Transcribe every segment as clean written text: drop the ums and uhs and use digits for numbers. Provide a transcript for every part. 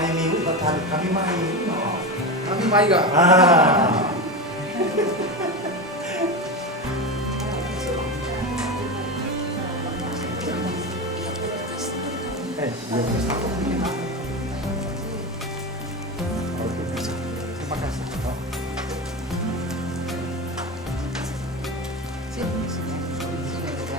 main minggu kami main. Kami main gak?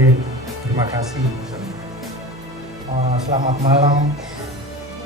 Terima kasih. Terima kasih. Selamat malam,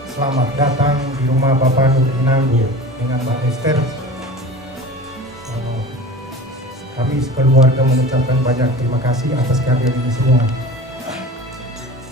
selamat datang di rumah Bapak Nurdinambu dengan Mbak Esther. Kami sekeluarga mengucapkan banyak terima kasih atas kehadiran ini semua.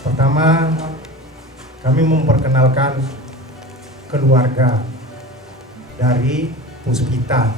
Pertama, kami memperkenalkan keluarga dari Puspita.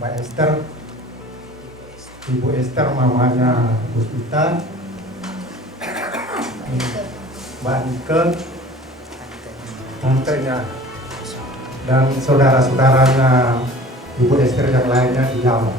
Mbak Esther, Ibu Esther mamanya Puspita, Mbak Nike, tantenya, dan saudara-saudaranya Ibu Esther yang lainnya di Jawa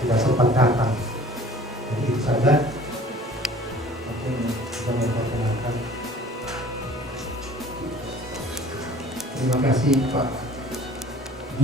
tidak sempat datang. Jadi itu saja. Mungkin bisa memperkenalkan. Terima kasih Pak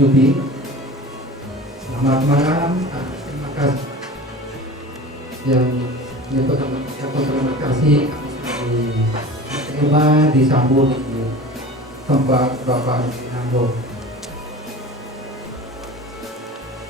Jubi. Selamat malam. Terima kasih yang terima kasih diterima disambut di tempat Bapak Nurdinambu.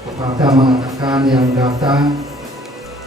Pepatah mengatakan yang datang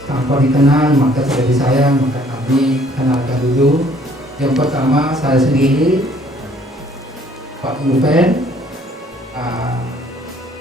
tanpa dikenal maka tidak disayang, maka kami kenalkan dulu. Yang pertama saya sendiri, Pak Yupen,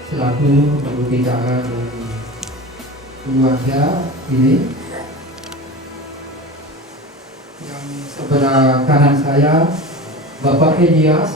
selaku berbicara dari keluarga ini. Yang sebelah kanan saya Bapak Elias,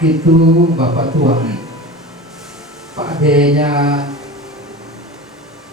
itu Bapak tua. Pak D-nya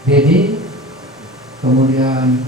Dedi, kemudian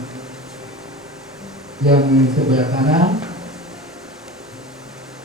yang sebelah kanan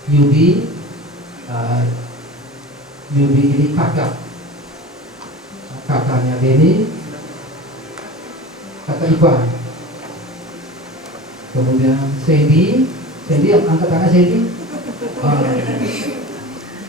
Yudi, Yudi ini kakaknya Dedi, kakak Iban. Kemudian Sandy yang angkat tangan Sandy,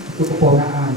itu keponakan.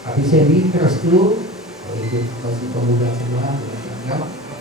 Habis Sandy Restu, itu masih pemuda semua.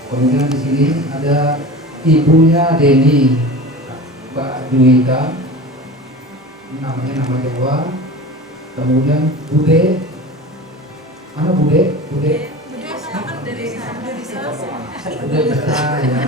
Kemudian di sini ada ibunya Denny, Mbak Juwita, namanya nama Jawa. Kemudian Bude, mana Bude besar ya.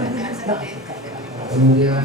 Kemudian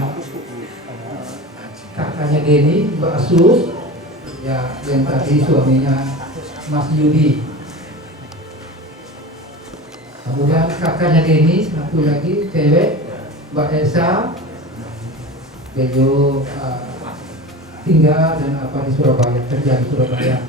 kakaknya Denny, Mbak Asus, ya yang tadi suaminya Mas Yudi. Kemudian kakaknya Denny, satu lagi cewek, Mbak Elsa, beliau tinggal dan di Surabaya, kerja di Surabaya.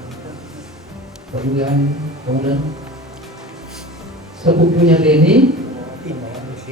Kemudian sepupunya Denny,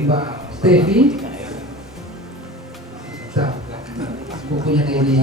Mbak Stevi, sepupunya Denny,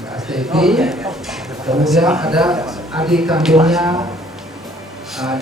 Mbak Stevi. Kemudian ada adik kandungnya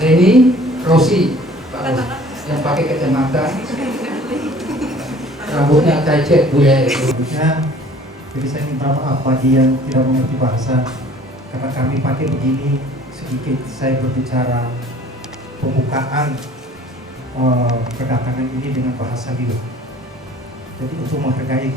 Denny, Rosi, yang pakai kacamata, rambutnya kacet bule. Jadi saya minta maaf bagi yang tidak mengerti bahasa, karena kami pakai begini. Sedikit saya berbicara pembukaan kedatangan ini dengan bahasa Liu. Jadi untuk menghargai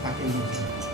pakai ini.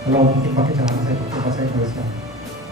Kalau mungkin pakai celana saya pakai bahasa Indonesia.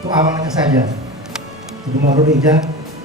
Itu awalnya saja. Jadi menurut Ija,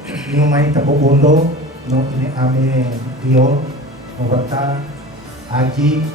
Niu main tepuk bondo, no ini ame Rio, Mobata, Aji,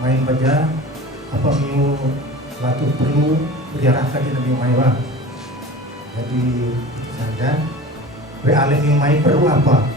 main baja, apa niu latu perlu berjarakkan di niu main bang. Jadi itu saja. We ale niu main perlu apa?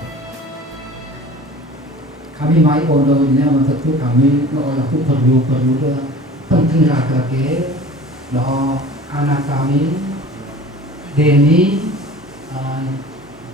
Kami mai pondok ini tentu kami laku perlu penting lagi no anak kami Denny,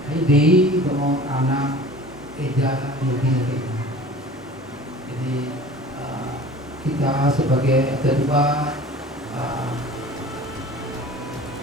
Heidi, no anak Eja Yogi. Jadi kita sebagai kedua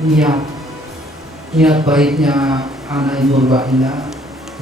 niat baiknya anak Nurba Indah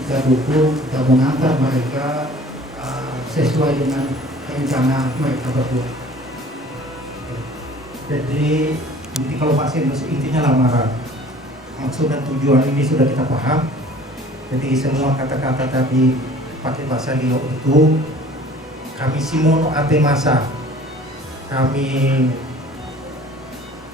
kita dukung, kita mengantar mereka sesuai dengan rencana mereka berdua. Jadi inti kalau vaksin intinya lamaran. Maksud dan tujuan ini sudah kita paham. Jadi semua kata-kata tadi pakai bahasa Lio itu kami simono ate masa, kami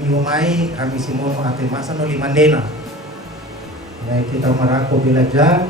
minumai, kami simono ate masa no limandena. Ya kita merako belajar.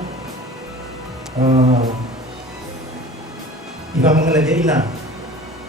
Iba mengelajaina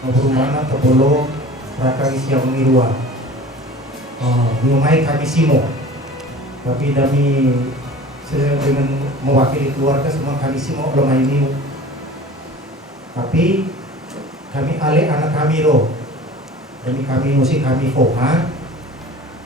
Mabrumana Tabolo Prakari siang menirua Minumai kami simo. Tapi kami dengan mewakili keluarga semua kami simo lemah ini. Tapi kami ale anak kami loh. Demi kami musik kami foha.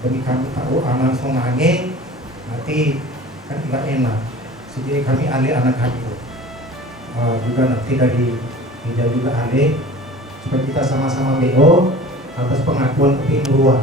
Demi kami tahu anak songange. Nanti kan tidak enak. Jadi kami ale anak kami loh. Juga nanti dari media juga ale supaya kita sama-sama BO atas pengakuan Upi Nurwa.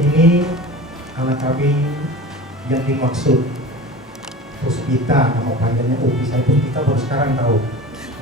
Ini anak kami yang dimaksud Puspita, nama panjangnya Upi. Saya Puspita baru sekarang tahu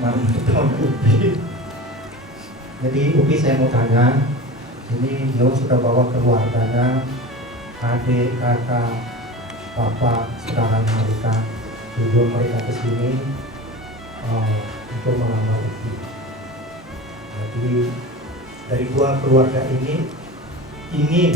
nama Upi. Jadi Upi saya mau tanya, ini dia sudah bawa keluarganya, adik, kakak, bapak, saudara mereka, tujuan mereka ke sini untuk melamar Upi. Jadi dari dua keluarga ini ingin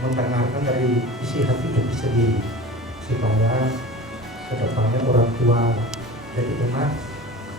mendengarkan dari isi hati Upi sendiri supaya kedepannya orang tua jadi enak,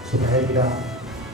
supaya tidak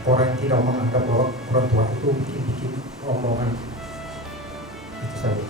orang tidak menganggap bahwa orang tua itu bikin omongan itu saja.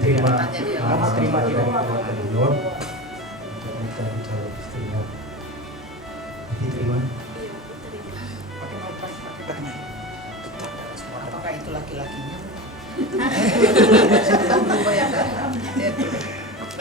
Terima tidak Junior mencari calon istrinya. Diterima. Apakah itu laki-lakinya?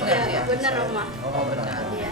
Ya, benar Oma. Oh benar. Iya.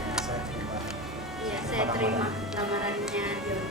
Iya, saya terima lamarannya Dion.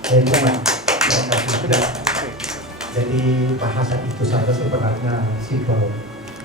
Terima kasih. Jadi bahasa itu saja sebenarnya simpel.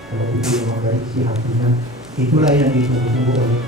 Kalau Upi memang dari isi hatinya, itulah yang ditunggu-tunggu oleh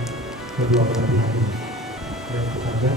kedua belah pihak ini. Ya, itu saja.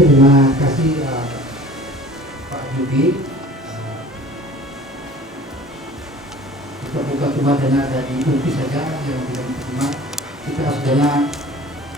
Terima kasih Pak Yudi. Kita bukan cuma dengan dari Upi saja yang belum terima. Kita sudah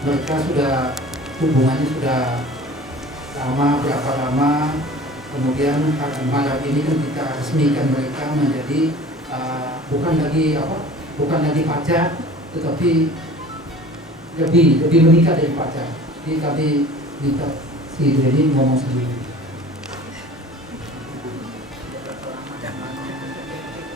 mereka sudah hubungannya sudah lama, berapa lama. Kemudian malam ini kan kita resmikan mereka menjadi bukan lagi pacar, tetapi lebih menikah dari pacar. Jadi kami minta si Denny ngomong sendiri.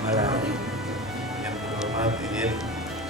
Malam. Yang terhormat izin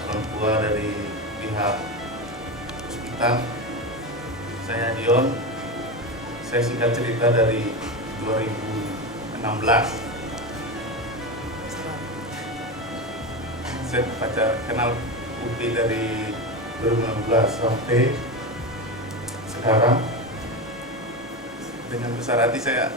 orang tua dari pihak Puspita. Saya Dion. Saya singkat cerita dari 2016. Saya kenal Upi dari 2016 sampai sekarang. Dengan besar hati saya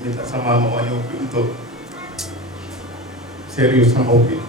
minta sama mamanya Upi untuk serius sama Upi.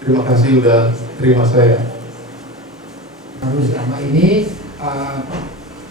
Terima kasih udah terima saya. Lalu selama ini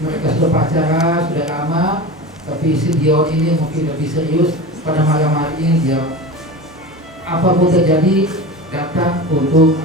mereka sudah pacaran sudah lama, Tapi si Dion ini mungkin lebih serius pada malam hari ini. Dia apapun terjadi datang untuk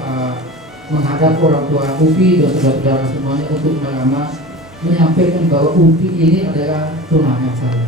menghadap orang tua Upi dan saudara-saudara semuanya untuk melamar, menyampaikan bahwa Upi ini adalah tunangan saya.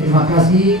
Terima kasih,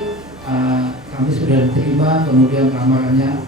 kami sudah diterima, kemudian lamarannya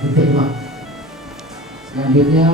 diterima. Selanjutnya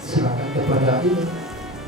silakan kepada ini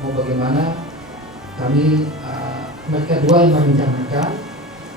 mau bagaimana. Kami mereka dua yang merencanakan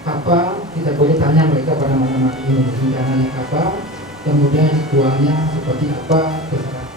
apa, kita boleh tanya mereka pada malam hari ini rencananya apa, kemudian ritualnya seperti apa, terserah.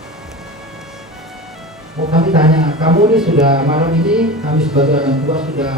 Mau kami tanya, kamu ini sudah malam ini kami sebagai orang tua sudah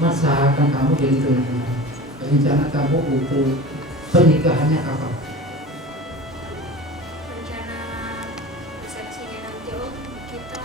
mensarankan kamu jadi tunangan. Rencana kamu untuk pernikahannya kapan? Rencana resepsinya nanti kita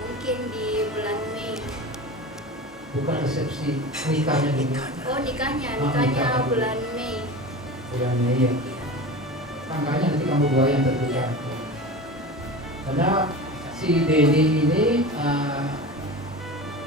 mungkin di bulan Mei. Bukan resepsi, nikahnya dulu. Oh nikahnya nikahnya. bulan Mei. Bulan Mei ya. Tanggalnya nanti kamu dua yang tentukan. Karena si Denny ini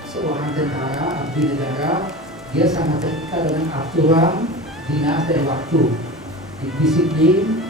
seorang tentara abdi negara, dia sangat terikat dengan aturan dinas dan waktu. Disiplin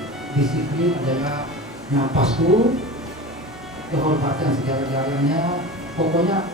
adalah napasku, kehormatan segala-galanya. Pokoknya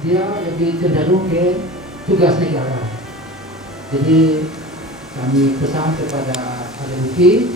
dia lebih cenderung ke tugas negara. Jadi kami pesan kepada Adeluki,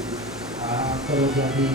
kalau jadi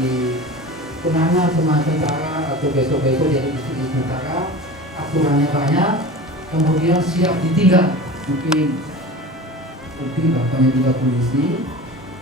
tunangan sama tentara atau besok-besok jadi istri tentara, aturannya banyak, kemudian siap ditinggal. Mungkin bapaknya juga polisi,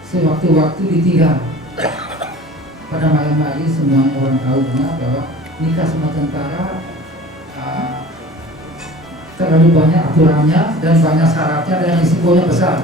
sewaktu-waktu ditinggal. Pada malam hari semua orang tahu benar bahwa nikah sama tentara terlalu banyak aturannya dan banyak syaratnya dan risikonya besar.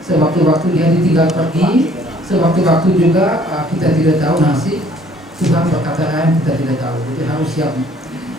Sewaktu-waktu dia ditinggal pergi, sewaktu-waktu juga kita tidak tahu nasib. Tuhan berkata lain, kita tidak tahu. Jadi harus siap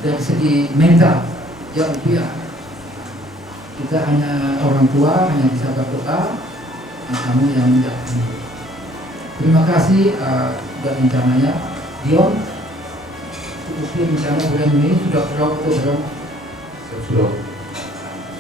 dari segi mental. Ya rupiah. Kita hanya orang tua, hanya bisa berdoa. Kamu yang menjadi. Terima kasih buat rencananya. Dion, mungkin rencana bulan ini sudah berapa atau belum?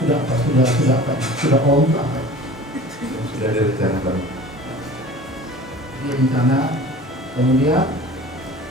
Sudah apa? Sudah om apa? Sudah direncanakan. Dia rencana. Kemudian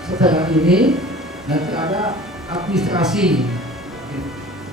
setelah ini nanti ada administrasi.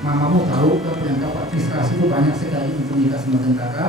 Mamamu tahu perangkap administrasi itu banyak sekali untuk nikah sama tentara.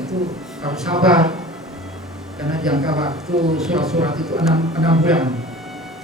Itu harus sabar karena jangka waktu surat-surat itu 6 bulan.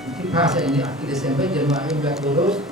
Mungkin pas ini akhir Desember, Januari udah lulus,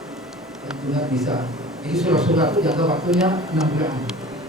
itu nggak bisa. Jadi surat-surat itu jangka waktunya 6 bulan.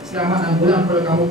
Selama 6 bulan kalau kamu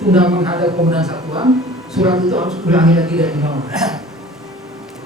tunda menghadap Komandan Satuan, surat itu harus ulangi lagi dari nol.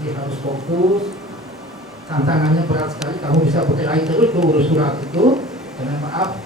Jadi harus fokus. Tantangannya berat sekali. Kamu bisa berkelahi terus mengurus surat itu. Karena maaf,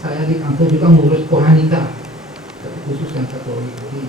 saya di kantor juga mengurus kohanika, tapi khusus yang Katolik. Jadi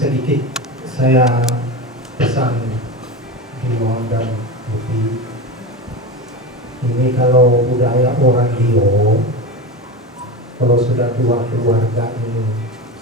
Sedikit saya pesan Dion dan Upi. Ini kalau budaya orang Dio, kalau sudah dua keluarga ini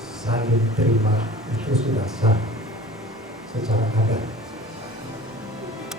saling terima, itu sudah sah secara adat.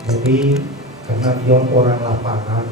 Jadi karena Dion orang lapangan,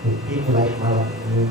Upi mulai malam ini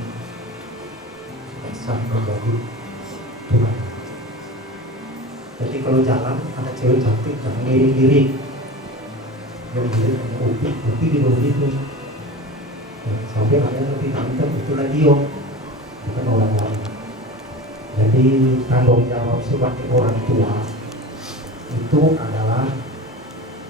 sudah sah menjadi Tuhan. Jadi kalau jalan ada cewek cantik, jangan lirik-lirik. Yang lirik hanya Upi di bawah itu. Sampai ada yang lebih ganteng, itulah Dion, bukan orang lain. Jadi tanggung jawab sebagai orang tua itu adalah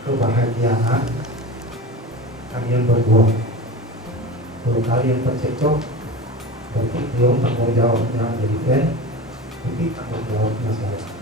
kebahagiaan kalian berdua. Kalau kalian tercekcok, berarti Dion tanggung jawabnya jadi friend, Upi tanggung jawabnya saya.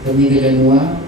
Kami Gelenua,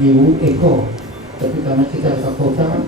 Ibu Eko, tapi karena kita ke kota,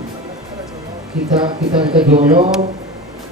kita ke Jolo,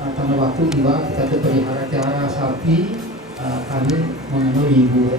tanda waktu tiba kita terpelihara cara sapi kami mengenal ibu.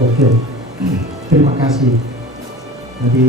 Oke, terima kasih. Jadi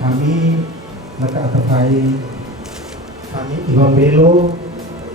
kami mereka atapai kami Iwan Belo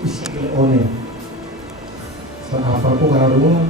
isi one soal apapun baru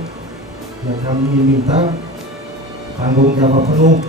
yang kami minta tanggung jawab penuh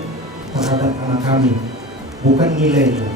terhadap anak kami, bukan nilainya,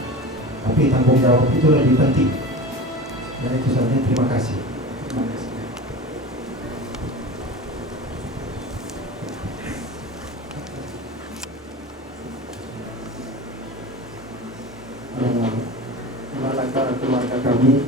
tapi tanggung jawab itu lebih penting. Dan itu saja, terima kasih. Terima kasih. Malangkah keluarga kami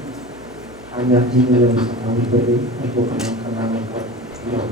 hanya jiwa yang bisa kami beri untuk kenangan buat beliau.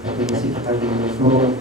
Tapi masih kita disuruh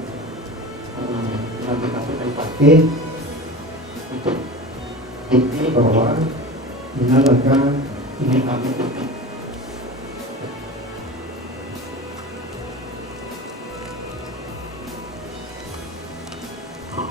nanti kami pakai untuk bukti bahwa malangkah ini kami bukti.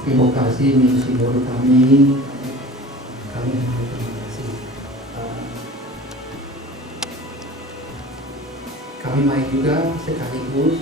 Terima kasih misi baru kami terima kasih. Kami main juga sekaligus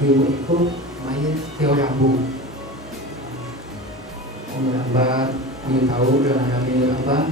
Dewa itu main Teo Lambu. Om lambat, kami tahu dan kami lambat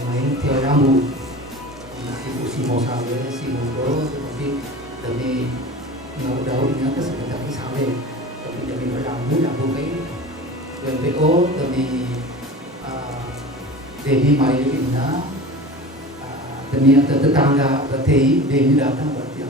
main Teo Lambu. Ibu si mau sampai si mau tapi demi nggak tahu ini apa sebenarnya sampai tapi demi lambu kayak dan BO demi Dewi main Ina demi tetangga berarti Dewi datang berarti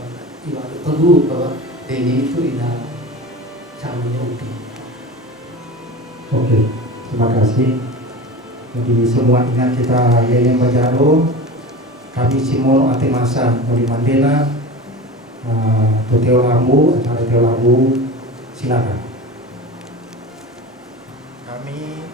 ibarat perlu bahwa Dewi itu Ina caranya Upi. Oke, terima kasih. Jadi semua ingat kita Yayang Bajaro, kami Simolo Ate Masa Oli Mandela, Teo Lambu, acara Teo Lambu, silakan. Kami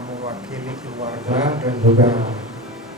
mewakili keluarga dan juga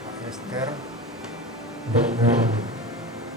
Pak Esther Dengan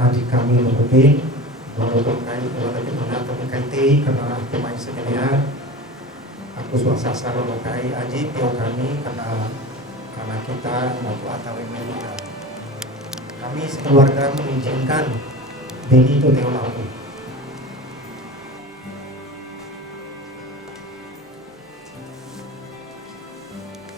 adik kami Nurdin, walaupun kami walaupun menatap kait karena pemain senior, aku swasta lokai aji tio kami karena kita waktu atau media. Kami sekeluarga mengizinkan Beni itu teo lampu.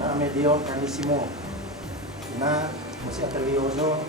na medion kanisimo na musi atelioso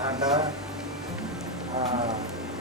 ada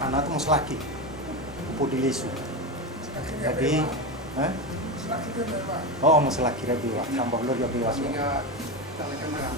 anak mas laki upudilisu jadi oh mas laki rabiwa tambah lo rabiwa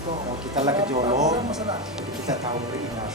oh kita lagi jolo jadi kita tahu berinas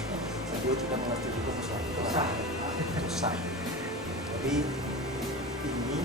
jadi dia tidak mengerti juga mas laki susah jadi ini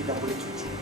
tidak boleh cuci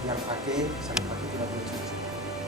yang pakai sering pakai tidak boleh cuci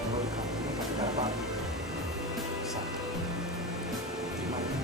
kalau di kampung pakai darah bisa terima kasih.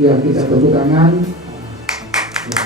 Ya, kita tepuk tangan. Terima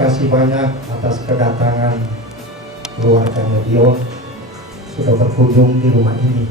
kasih banyak atas kedatangan keluarga Medion sudah berkunjung di rumah ini.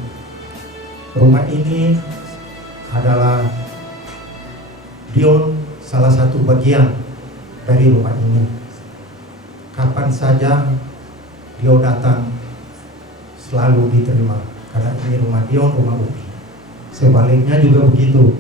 Rumah ini adalah Dion salah satu bagian dari rumah ini. Kapan saja Dion datang selalu diterima karena ini rumah Dion, rumah Upi. Sebaliknya juga begitu.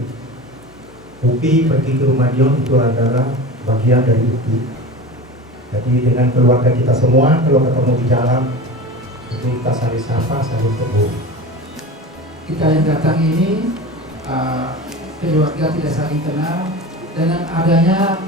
Upi pergi ke rumah Dion itu adalah bagian dari Upi. Jadi dengan keluarga kita semua kalau ketemu di jalan itu kita saling sapa, saling tegur. Kita yang datang ini keluarga tidak saling kenal. Dengan adanya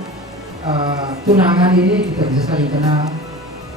tunangan ini kita bisa saling kenal.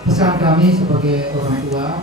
Pesan kami sebagai orang tua,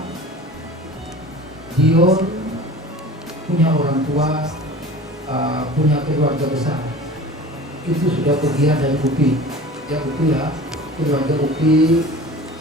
Dion punya orang tua, punya keluarga besar. Itu sudah bagian dari Upi. Ya Upi ya, keluarga Upi.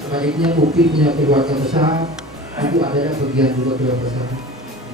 Sebaliknya Upi punya keluarga besar, itu adalah bagian juga keluarga besar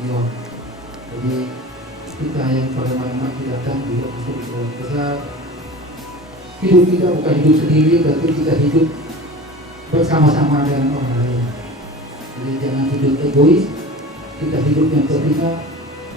Dion. Jadi kita yang pada malam nanti datang juga masuk di keluarga besar. Hidup kita bukan hidup sendiri, tapi kita hidup bersama-sama dengan orang lain. Jadi jangan hidup egois, kita hidup yang ketika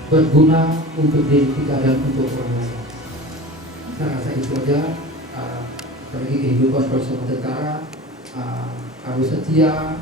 berguna untuk diri kita dan untuk orang lain. Saya rasa itu aja. Apalagi kehidupan bersama tentara, harus setia,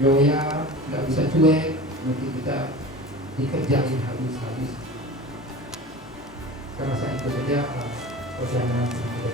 loyal, nggak bisa cuek, nanti kita dikerjain habis-habis. Saya rasa itu saja perjalanan kita.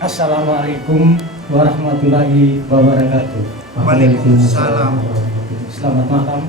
Assalamualaikum warahmatullahi wabarakatuh. Waalaikumsalam. Selamat malam.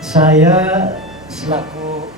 Saya selaku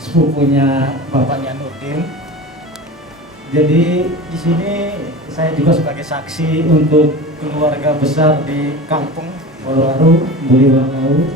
sepupunya Bapaknya Nurdin. Jadi di sini saya juga sebagai saksi untuk keluarga besar di kampung Bolowaru, Buliwangau.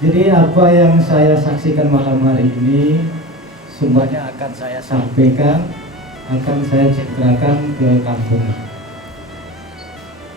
Jadi apa yang saya saksikan malam hari ini semuanya akan saya sampaikan, akan saya ceritakan ke kampung.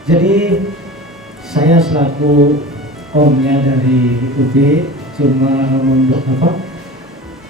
Jadi saya selaku omnya dari UB cuma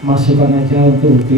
masukan aja untuk UB.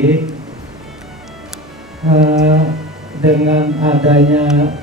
Dengan adanya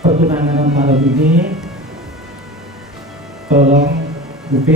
pertunangan malam ini, tolong UB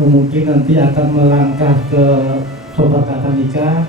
mungkin nanti akan melangkah ke pemberkatan nikah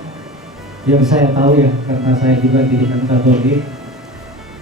yang saya tahu ya, karena saya juga didikan Katolik.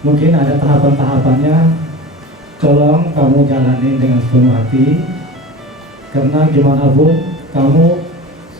Mungkin ada tahapan-tahapannya, tolong kamu jalanin dengan sepenuh hati, karena gimana pun kamu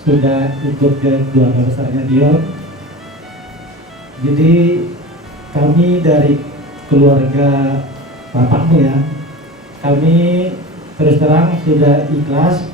sudah ikut ke keluarga besarnya Dion. Jadi kami dari keluarga bapakmu ya, kami terus terang sudah ikhlas,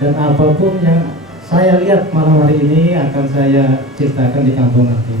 dan apapun yang saya lihat malam hari ini akan saya ceritakan di kampung nanti.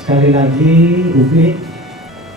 Sekali lagi Upi,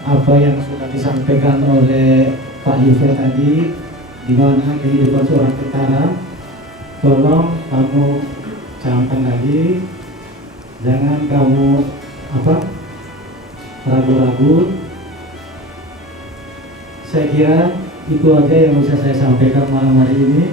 apa yang sudah disampaikan oleh Pak Yusuf tadi, di mana kehidupan seorang tentara, tolong kamu camkan lagi, jangan kamu ragu-ragu. Saya kira itu aja yang bisa saya sampaikan malam hari ini.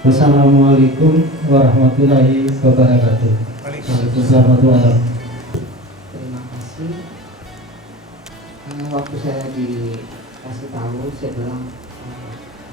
Wassalamualaikum warahmatullahi wabarakatuh. Waalaikumsalam warahmatullahi wabarakatuh. Terima kasih. Waktu saya dikasih tahu, saya bilang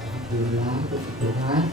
alhamdulillah, puji Tuhan,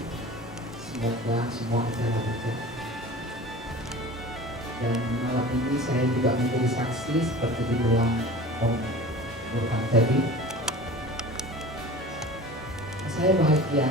semoga semua acara lancar. Dan malam ini saya juga menjadi saksi seperti dibilang Om Burhan tadi. Saya bahagia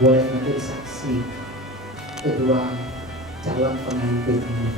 boleh menjadi saksi kedua calon pengantin ini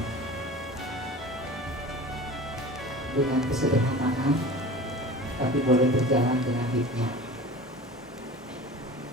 dengan kesederhanaan, tapi boleh berjalan dengan hikmah.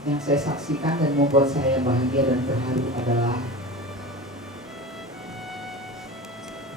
Yang saya saksikan dan membuat saya bahagia dan terharu adalah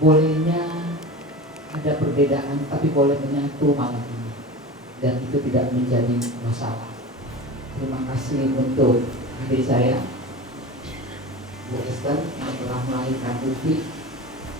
bolehnya ada perbedaan tapi boleh menyatu malam ini, dan itu tidak menjadi masalah. Terima kasih untuk adik saya Bu Esther yang telah melahirkan Upi,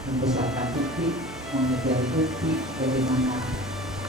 membesarkan Upi, mengajari Upi bagaimana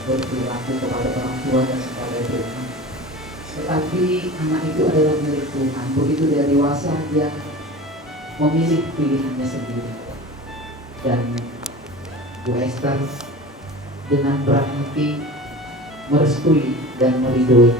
berperilaku kepada orang tua dan kepada Tuhan. Tetapi anak itu adalah milik Tuhan. Begitu dia dewasa, dia memilih pilihannya sendiri. Dan Bu Esther dengan berat hati merestui dan meridoi.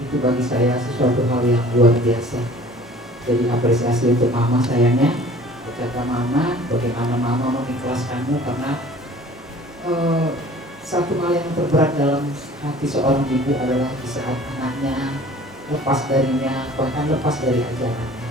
Itu bagi saya sesuatu hal yang luar biasa. Jadi apresiasi untuk mama sayangnya. Berkata mama, bagaimana mama mengikhlaskanmu, karena satu hal yang terberat dalam hati seorang ibu adalah di saat anaknya lepas darinya, bahkan lepas dari ajarannya.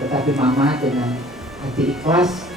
Tetapi mama dengan hati ikhlas,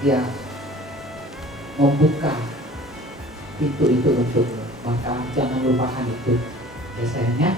dia membuka pintu itu untukmu. Maka jangan lupakan itu ya sayangnya.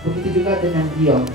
Begitu juga dengan Dion.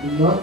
Dion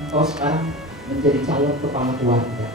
engkau sekarang menjadi calon kepala keluarga.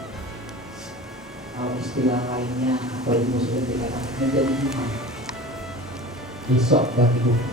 Kalau istilah lainnya atau di muslim dikatakan menjadi imam besok bagi bumi.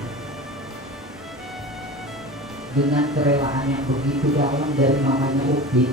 Dengan kerelaan yang begitu dalam dari mamanya Upi,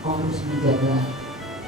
kau harus menjaga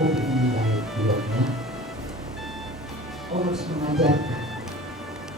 Upi ini baik hidupnya. Kau harus mengajarkan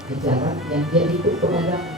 ajaran yang dia ikut kepadamu.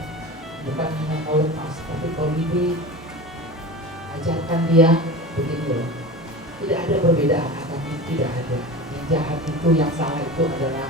Bukan hanya kau lepas, tapi kau didik. Ajarkan dia begini loh. Tidak ada perbedaan agama, tidak ada. Yang jahat itu, yang salah itu adalah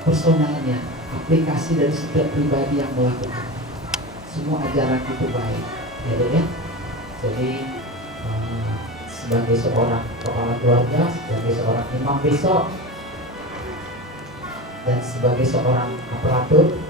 personalnya, aplikasi dari setiap pribadi yang melakukan. Semua ajaran itu baik, ya. Jadi sebagai seorang kepala keluarga, sebagai seorang imam besok, dan sebagai seorang aparatur,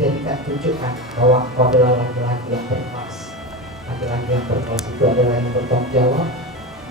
jadikan tunjukkan bahwa kau adalah laki-laki yang berkelas. Laki-laki yang berkelas itu adalah yang bertanggung jawab,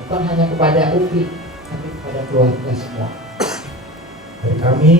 bukan hanya kepada Upi, tapi kepada keluarga semua. Dari kami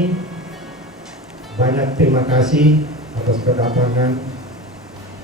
banyak terima kasih atas kedatangan,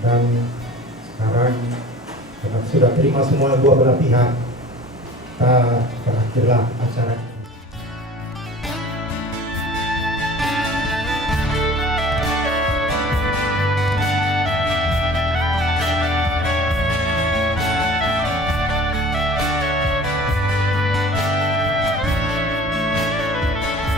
dan sekarang karena sudah terima semua dua belah pihak, kita berakhirlah acara.